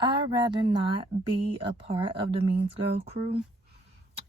I'd rather not be a part of the Mean Girl crew.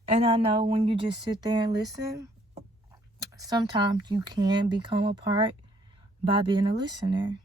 And I know when you just sit there and listen, sometimes you can become a part by being a listener.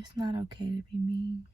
It's not okay to be mean.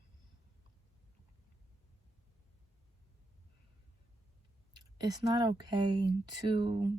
It's not okay to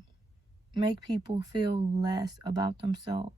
make people feel less about themselves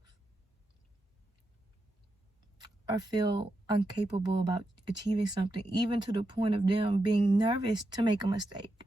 or feel incapable about achieving something, even to the point of them being nervous to make a mistake,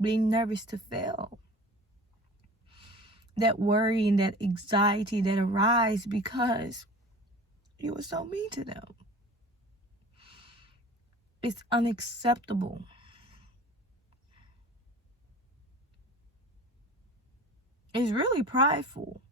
being nervous to fail. That worry and that anxiety that arise because you were so mean to them. It's unacceptable. It's really prideful.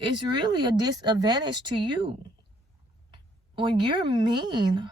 It's really a disadvantage to you. When you're mean,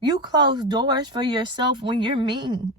you close doors for yourself when you're mean.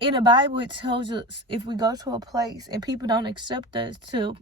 In the Bible, it tells us if we go to a place and people don't accept us, to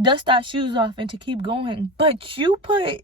dust our shoes off and to keep going. But you put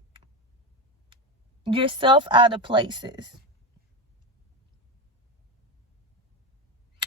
yourself out of places.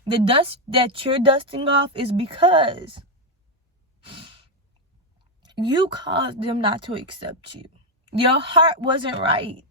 The dust that you're dusting off is because you caused them not to accept you. Your heart wasn't right.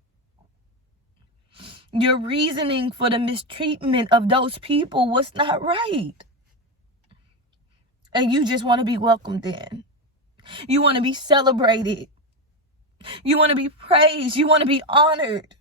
Your reasoning for the mistreatment of those people was not right. And you just want to be welcomed in. You want to be celebrated. You want to be praised. You want to be honored.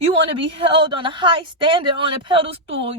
You want to be held on a high standard, on a pedestal.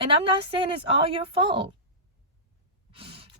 And I'm not saying it's all your fault.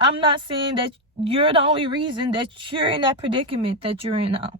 I'm not saying that you're the only reason that you're in that predicament that you're in now.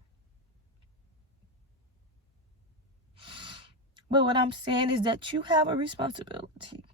But what I'm saying is that you have a responsibility.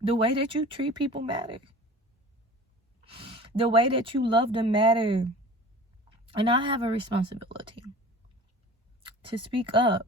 The way that you treat people matter. The way that you love them matter. And I have a responsibility to speak up.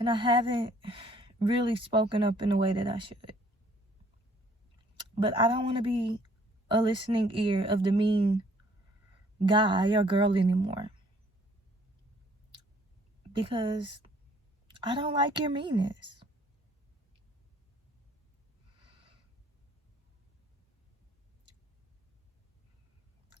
And I haven't really spoken up in the way that I should. But I don't want to be a listening ear of the mean guy or girl anymore. Because I don't like your meanness.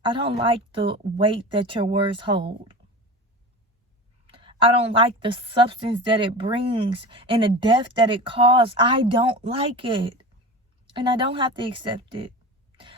I don't like the weight that your words hold. I don't like the substance that it brings and the death that it caused. I don't like it. And I don't have to accept it.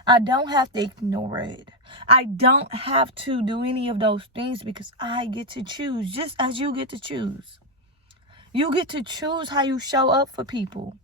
I don't have to ignore it. I don't have to do any of those things because I get to choose, just as you get to choose. You get to choose how you show up for people.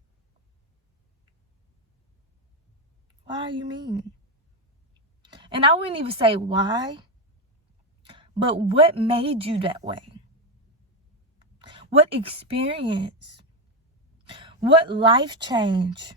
Why are you mean? And I wouldn't even say why, but what made you that way? What experience? What life change?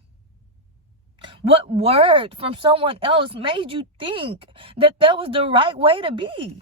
What word from someone else made you think that was the right way to be?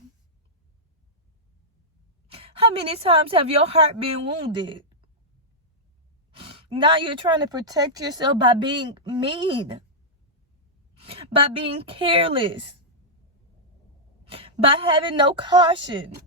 How many times have your heart been wounded? Now you're trying to protect yourself by being mean, by being careless, by having no caution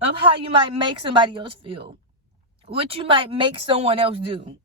of how you might make somebody else feel, what you might make someone else do.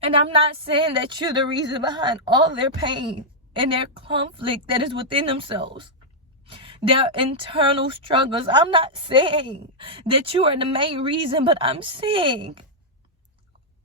And I'm not saying that you're the reason behind all their pain and their conflict that is within themselves, their internal struggles. I'm not saying that you are the main reason, but I'm saying,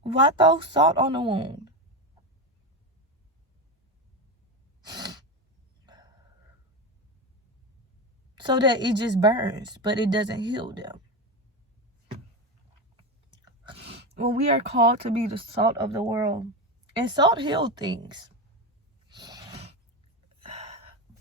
why throw salt on the wound? So that it just burns, but it doesn't heal them. When we are called to be the salt of the world, and salt heals things,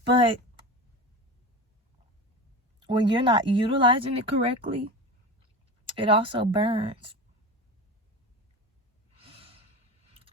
but when you're not utilizing it correctly, it also burns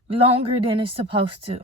longer than it's supposed to.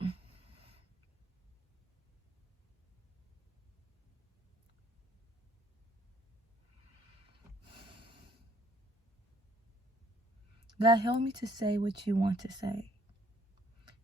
God, help me to say what you want to say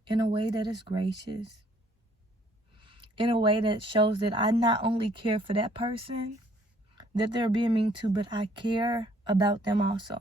in a way that is gracious, in a way that shows that I not only care for that person that they're being mean to, but I care about them also.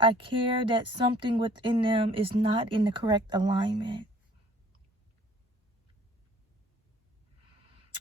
I care that something within them is not in the correct alignment.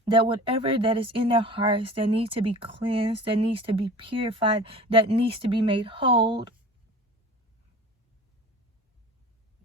That whatever that is in their hearts that needs to be cleansed, that needs to be purified, that needs to be made whole,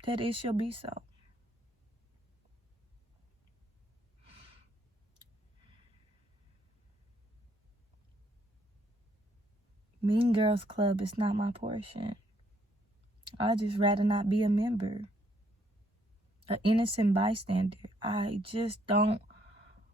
that it shall be so. Mean Girls Club is not my portion. I'd just rather not be a member. An innocent bystander. I just don't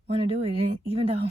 want to do it. And even though,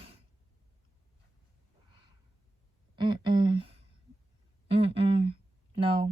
no,